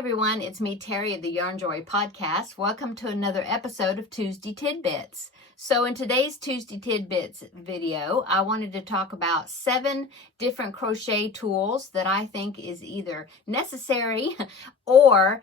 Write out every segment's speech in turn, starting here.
everyone, it's me, Terri of the Yarn Joy podcast. Welcome to another episode of Tuesday Tidbits. So in today's Tuesday Tidbits video, I wanted to talk about 7 different crochet tools that I think is either necessary or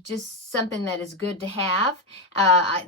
just something that is good to have.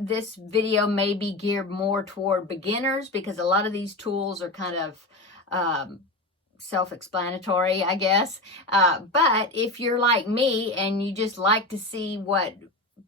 This video may be geared more toward beginners because a lot of these tools are kind of self-explanatory, I guess. But if you're like me and you just like to see what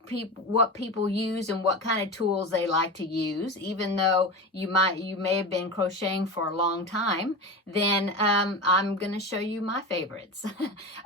people use and what kind of tools they like to use, even though you may have been crocheting for a long time, then I'm going to show you my favorites.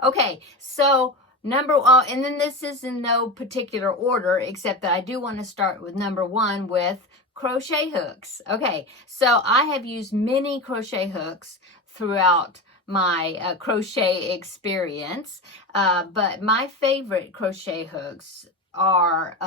Okay, so and then this is in no particular order, except that I do want to start with number 1 with crochet hooks. Okay, so I have used many crochet hooks throughout my crochet experience, but my favorite crochet hooks are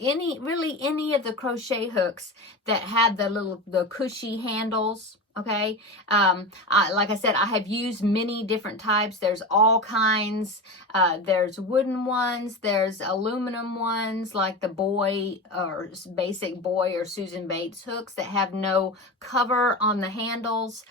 any of the crochet hooks that have the cushy handles. Okay, like I said, I have used many different types. There's all kinds. There's wooden ones. There's aluminum ones, like the boy or basic boy or Susan Bates hooks that have no cover on the handles.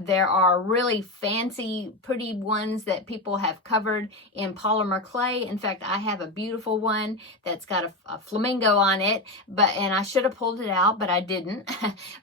There are really fancy, pretty ones that people have covered in polymer clay. In fact, I have a beautiful one that's got a flamingo on it, and I should have pulled it out, but I didn't.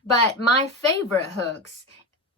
But my favorite hooks,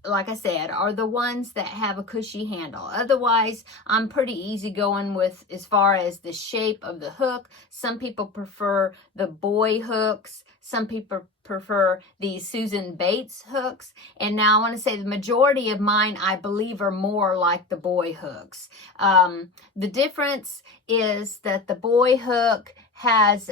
like I said, are the ones that have a cushy handle. Otherwise, I'm pretty easygoing with as far as the shape of the hook. Some people prefer the boy hooks. Some people prefer the Susan Bates hooks. And now I want to say the majority of mine, I believe, are more like the boy hooks. The difference is that the boy hook has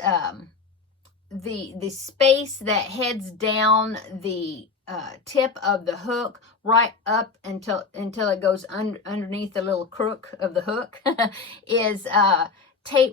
the space that heads down the tip of the hook right up until it goes underneath the little crook of the hook is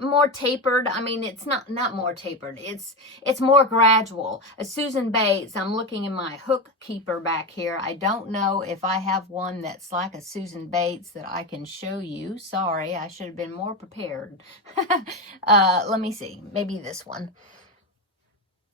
more tapered. I mean, it's not more tapered. It's more gradual. A Susan Bates, I'm looking in my hook keeper back here. I don't know if I have one that's like a Susan Bates that I can show you. Sorry, I should have been more prepared. Let me see. Maybe this one.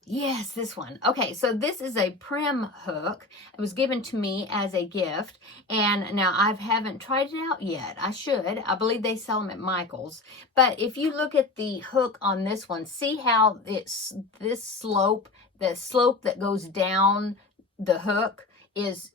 Yes, this one. Okay, so this is a Prim hook. It was given to me as a gift, and now I haven't tried it out yet. I should. I believe they sell them at Michael's. But if you look at the hook on this one, see how it's this slope, the slope that goes down the hook is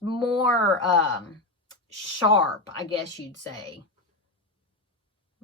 more sharp, I guess you'd say.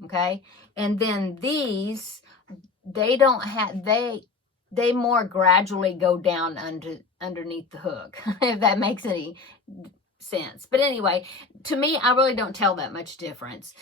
Okay, and then these, they more gradually go down underneath the hook, if that makes any sense. But anyway, to me, I really don't tell that much difference.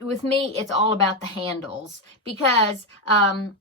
With me, it's all about the handles, because I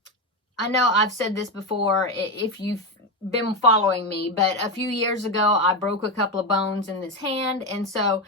know I've said this before if you've been following me, but a few years ago, I broke a couple of bones in this hand, and so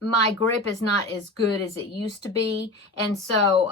my grip is not as good as it used to be, and so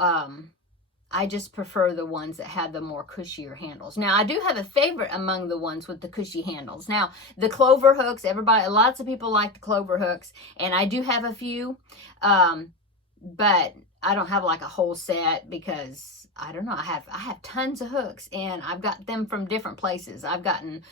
I just prefer the ones that have the more cushier handles. Now, I do have a favorite among the ones with the cushy handles. Now, the clover hooks, lots of people like the clover hooks, and I do have a few, but I don't have like a whole set because, I don't know, I have tons of hooks, and I've got them from different places. I've gotten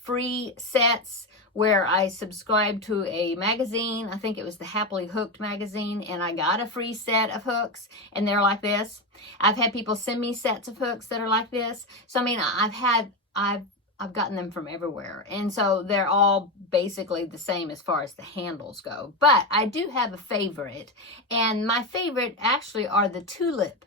free sets where I subscribed to a magazine. I think it was the Happily Hooked magazine, and I got a free set of hooks, and they're like this. I've had people send me sets of hooks that are like this. So I mean, I've gotten them from everywhere, and so they're all basically the same as far as the handles go. But I do have a favorite, and my favorite actually are the tulip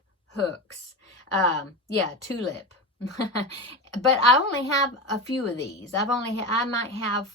hooks. Yeah, tulip. But I only have a few of these. I might have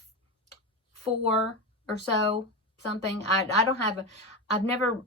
4 or so, something. I've never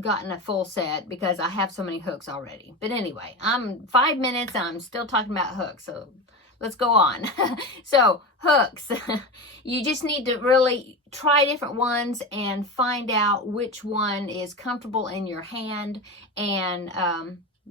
gotten a full set because I have so many hooks already. But anyway, I'm 5 minutes and I'm still talking about hooks, so let's go on. So hooks, you just need to really try different ones and find out which one is comfortable in your hand, and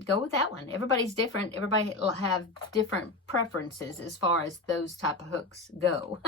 go with that one. Everybody's different. Everybody will have different preferences as far as those type of hooks go.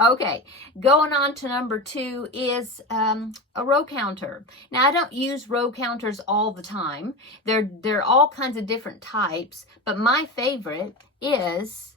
Okay, going on to number 2 is a row counter. Now, I don't use row counters all the time. There are all kinds of different types, but my favorite is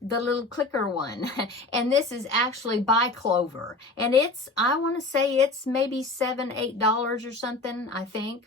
the little clicker one. And this is actually by Clover. And it's, I want to say it's maybe $7, $8 or something, I think,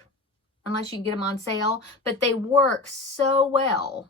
unless you can get them on sale. But they work so well.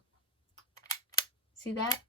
See that?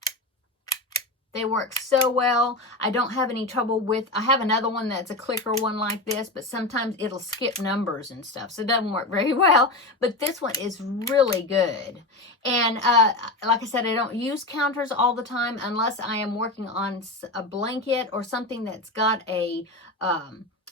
They work so well. I don't have any trouble with, I have another one that's a clicker one like this, but sometimes it'll skip numbers and stuff, so it doesn't work very well. But this one is really good. And like I said, I don't use counters all the time unless I am working on a blanket or something that's got a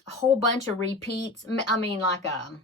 whole bunch of repeats. I mean, like a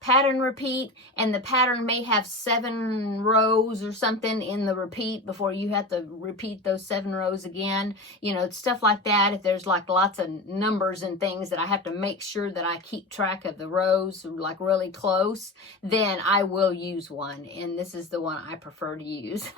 pattern repeat, and the pattern may have 7 rows or something in the repeat before you have to repeat those 7 rows again, you know, stuff like that. If there's like lots of numbers and things that I have to make sure that I keep track of the rows like really close, then I will use one, and this is the one I prefer to use.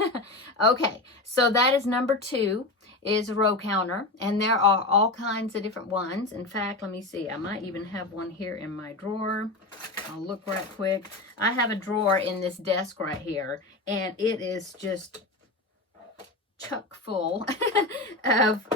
Okay, so that is number 2, is a row counter, and there are all kinds of different ones. In fact, let me see, I might even have one here in my drawer. I'll look right quick. I have a drawer in this desk right here, and it is just chock full of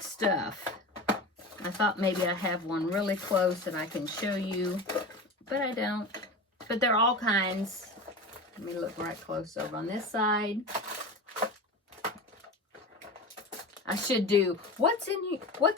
stuff. I thought maybe I have one really close that I can show you, but I don't. But they're all kinds. Let me look right close over on this side. I should do what's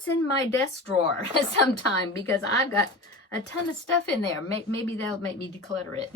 in my desk drawer sometime, because I've got a ton of stuff in there. Maybe that'll make me declutter it.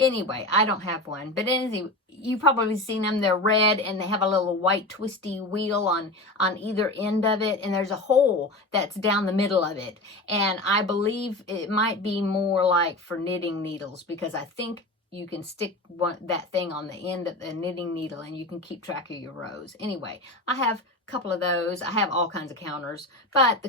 Anyway, I don't have one, but anyway, you probably seen them. They're red, and they have a little white twisty wheel on either end of it, and there's a hole that's down the middle of it. And I believe it might be more like for knitting needles, because I think you can stick that thing on the end of the knitting needle, and you can keep track of your rows. Anyway, I have couple of those. I have all kinds of counters, but the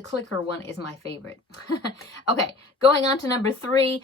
clicker one is my favorite. Okay, going on to number 3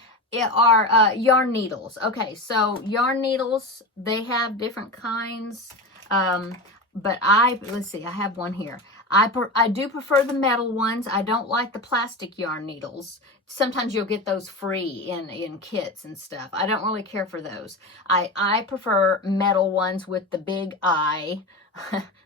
are yarn needles. Okay, so yarn needles, they have different kinds, but let's see, I have one here. I do prefer the metal ones. I don't like the plastic yarn needles. Sometimes you'll get those free in kits and stuff. I don't really care for those. I prefer metal ones with the big eye.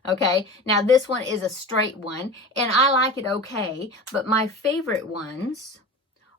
Okay, now this one is a straight one, and I like it okay, but my favorite ones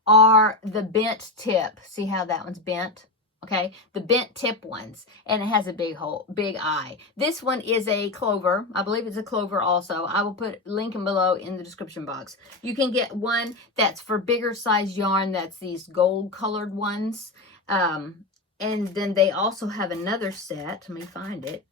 are the bent tip. See how that one's bent? Okay, the bent tip ones, and it has a big hole, big eye. This one is a Clover. I believe it's a Clover also. I will put linking below in the description box. You can get one that's for bigger size yarn. That's these gold colored ones. And then they also have another set. Let me find it.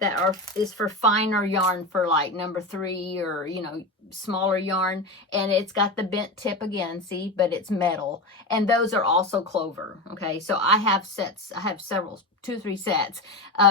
That is for finer yarn, for like number 3 or, you know, smaller yarn. And it's got the bent tip again, see, but it's metal. And those are also Clover. Okay, so I have sets. I have several, 2 or 3 sets,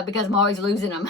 because I'm always losing them.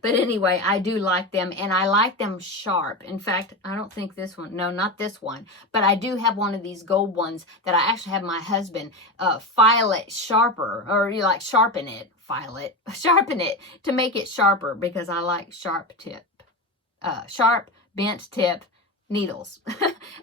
But anyway, I do like them, and I like them sharp. In fact, I don't think this one, no, not this one, but I do have one of these gold ones that I actually have my husband file it sharper, or you like sharpen it. Sharpen it to make it sharper, because I like sharp bent tip needles.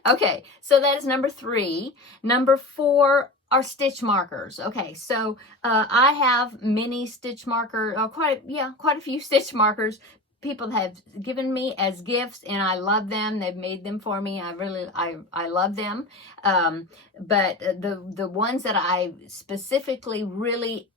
Okay, so that is number 3. Number 4 are stitch markers. Okay, so I have many stitch markers, quite a few stitch markers people have given me as gifts, and I love them. They've made them for me. I love them. But the ones that I specifically really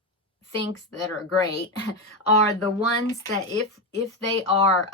thinks that are great are the ones that if they are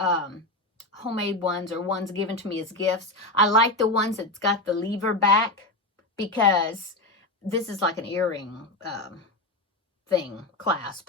homemade ones or ones given to me as gifts, I like the ones that's got the lever back, because this is like an earring clasp,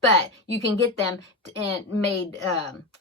but you can get them and made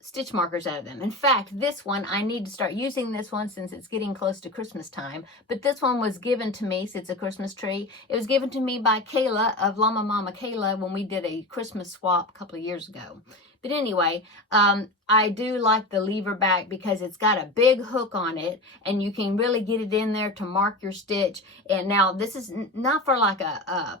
stitch markers out of them. In fact, this one, I need to start using this one since it's getting close to Christmas time, but this one was given to me, since it's a Christmas tree. It was given to me by Kayla of Llama Mama Kayla when we did a Christmas swap a couple of years ago. But anyway, I do like the lever back, because it's got a big hook on it, and you can really get it in there to mark your stitch. And now this is not for like a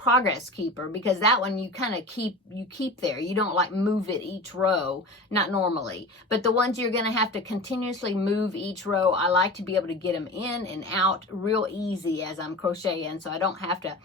progress keeper, because that one you kind of keep there. You don't like move it each row, not normally. But the ones you're going to have to continuously move each row, I like to be able to get them in and out real easy as I'm crocheting, so I don't have to,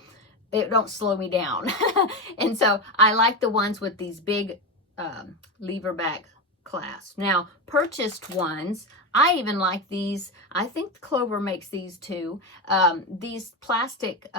it don't slow me down. And so I like the ones with these big lever back clasps. Now, purchased ones, I even like these. I think Clover makes these too. These plastic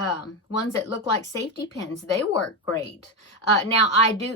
ones that look like safety pins, they work great. Now,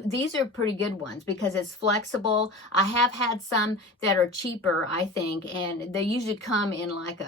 these are pretty good ones because it's flexible. I have had some that are cheaper, I think, and they usually come in like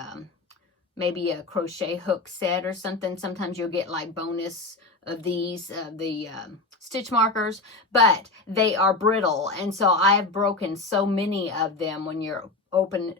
maybe a crochet hook set or something. Sometimes you'll get like bonus of these, the stitch markers, but they are brittle. And so I have broken so many of them when you're pulling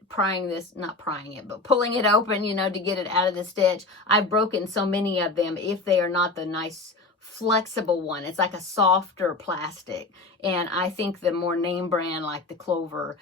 it open, you know, to get it out of the stitch. I've broken so many of them if they are not the nice flexible one. It's like a softer plastic. And I think the more name brand, like the Clover,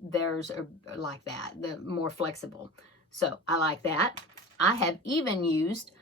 theirs are like that, the more flexible. So I like that. I have even used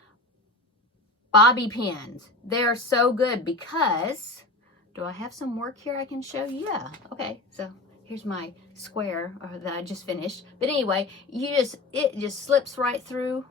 bobby pins. They're so good because, do I have some work here I can show you? Yeah, okay, so here's my square that I just finished. But anyway, it just slips right through.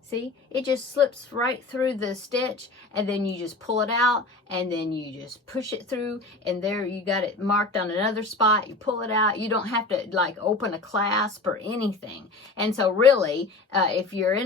See, it just slips right through the stitch, and then you just pull it out, and then you just push it through, and there you got it marked on another spot. You pull it out. You don't have to like open a clasp or anything. And so really, if you're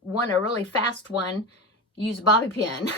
want a really fast one, use a bobby pin.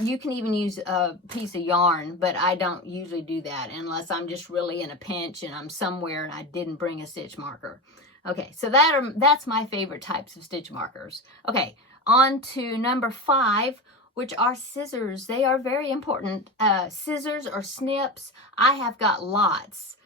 You can even use a piece of yarn, but I don't usually do that unless I'm just really in a pinch and I'm somewhere and I didn't bring a stitch marker. Okay, so that's my favorite types of stitch markers. Okay, on to number 5, which are scissors. They are very important. Scissors or snips, I have got lots.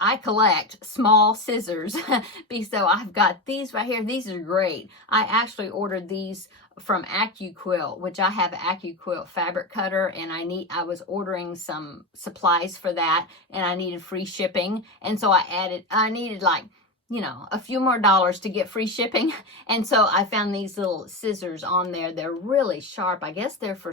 I collect small scissors, so I've got these right here. These are great. I actually ordered these from AccuQuilt, which I have an AccuQuilt fabric cutter, and I was ordering some supplies for that, and I needed free shipping, and so I needed like, you know, a few more dollars to get free shipping. And so I found these little scissors on there. They're really sharp. I guess they're for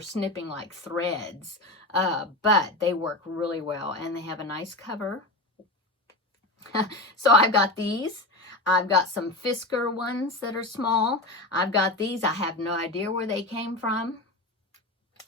snipping like threads, but they work really well, and they have a nice cover. So I've got these. I've got some Fisker ones that are small. I've got these. I have no idea where they came from.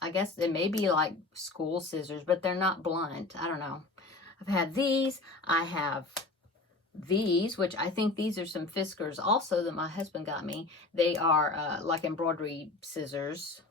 I guess they may be like school scissors, but they're not blunt. I don't know. I've had these. I have these, which I think these are some Fiskers also that my husband got me. They are like embroidery scissors.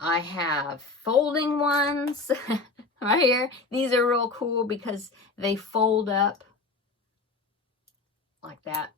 I have folding ones right here. These are real cool because they fold up like that.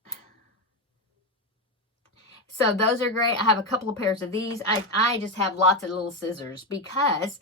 So those are great. I have a couple of pairs of these. I just have lots of little scissors because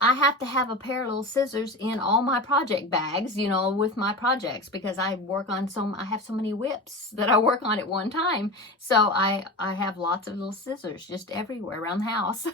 I have to have a pair of little scissors in all my project bags, you know, with my projects, because I have so many whips that I work on at one time. So I have lots of little scissors just everywhere around the house.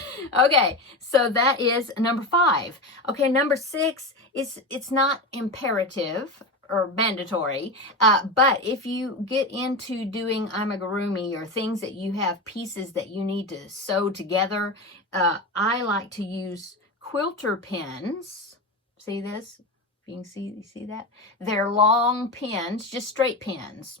Okay, so that is number 5. Okay, number 6 is, it's not imperative or mandatory, but if you get into doing amigurumi or things that you have pieces that you need to sew together, I like to use quilter pins. See this? You can see that? They're long pins, just straight pins,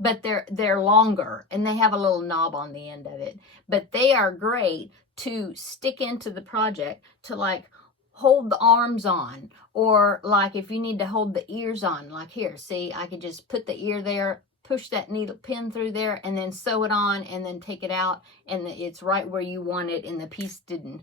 but they're longer, and they have a little knob on the end of it. But they are great to stick into the project to like hold the arms on, or like if you need to hold the ears on, like here, see, I could just put the ear there, push that needle pin through there, and then sew it on, and then take it out, and it's right where you want it, and the piece didn't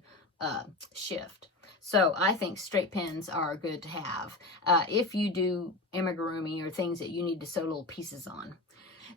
shift. So I think straight pins are good to have if you do amigurumi or things that you need to sew little pieces on.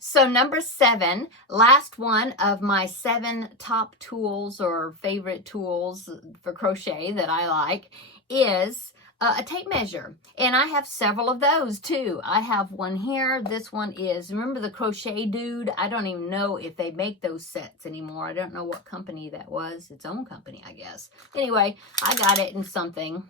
So number 7, last one of my 7 top tools or favorite tools for crochet that I like is a tape measure. And I have several of those too. I have one here. This one is, remember the Crochet Dude? I don't even know if they make those sets anymore. I don't know what company that was. Its own company, I guess. Anyway, I got it in something.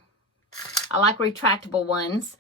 I like retractable ones.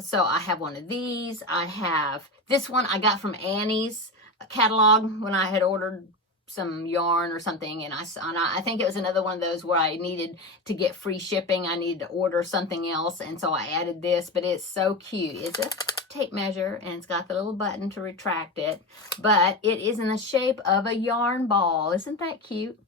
So I have one of these. I have this one I got from Annie's catalog when I had ordered some yarn or something, and I think it was another one of those where I needed to get free shipping. I needed to order something else, and so I added this, but it's so cute. It's a tape measure, and it's got the little button to retract it, but it is in the shape of a yarn ball. Isn't that cute?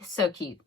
So cute.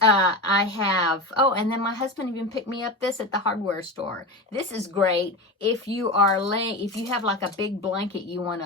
I have, oh, and then my husband even picked me up this at the hardware store. This is great if you are if you have like a big blanket you want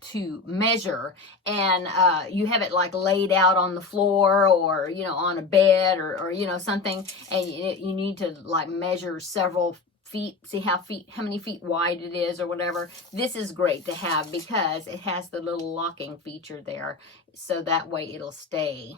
to measure, and you have it like laid out on the floor, or you know, on a bed, or you know, something, and you need to like measure several feet, see how many feet wide it is or whatever. This is great to have because it has the little locking feature there, so that way it'll stay.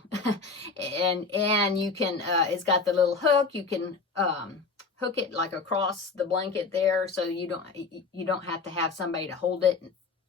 and you can it's got the little hook. You can hook it like across the blanket there, so you don't have to have somebody to hold it.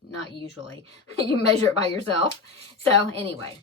Not usually. You measure it by yourself. So anyway,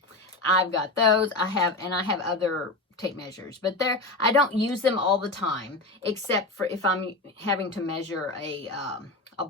I've got those. I have other tape measures, but I don't use them all the time, except for if I'm having to measure a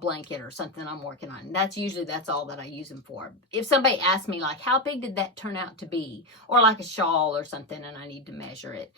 blanket or something I'm working on. That's all that I use them for. If somebody asks me like, how big did that turn out to be, or like a shawl or something, and I need to measure it.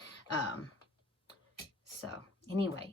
So anyway,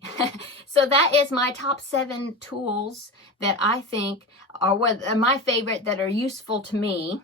so that is my top 7 tools that I think are my favorite, that are useful to me.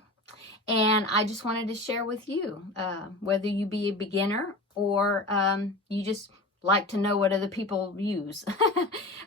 And I just wanted to share with you, whether you be a beginner or you just like to know what other people use.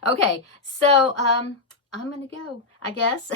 Okay, so I'm going to go, I guess.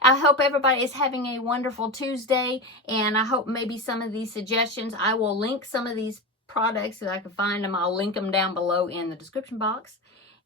I hope everybody is having a wonderful Tuesday, and I hope maybe some of these suggestions, I will link some of these products if I can find them. I'll link them down below in the description box.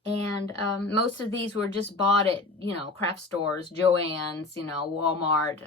And most of these were just bought at, you know, craft stores, Joann's, you know, Walmart,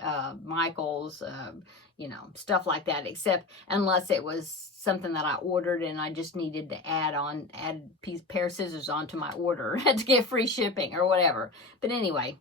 Michael's, you know, stuff like that, except unless it was something that I ordered and I just needed to add a pair of scissors onto my order to get free shipping or whatever. But anyway,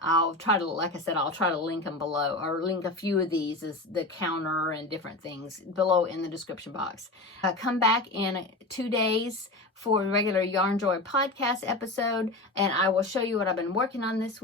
I'll try to, like I said, I'll try to link them below, or link a few of these as the counter and different things below in the description box. Come back in 2 days for the regular Yarn Joy podcast episode, and I will show you what I've been working on this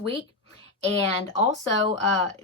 week. And also,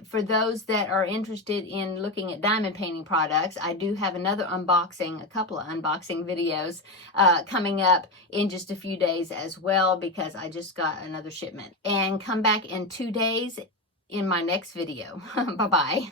for those that are interested in looking at diamond painting products, I do have a couple of unboxing videos coming up in just a few days as well, because I just got another shipment. And come back in 2 days in my next video. Bye-bye.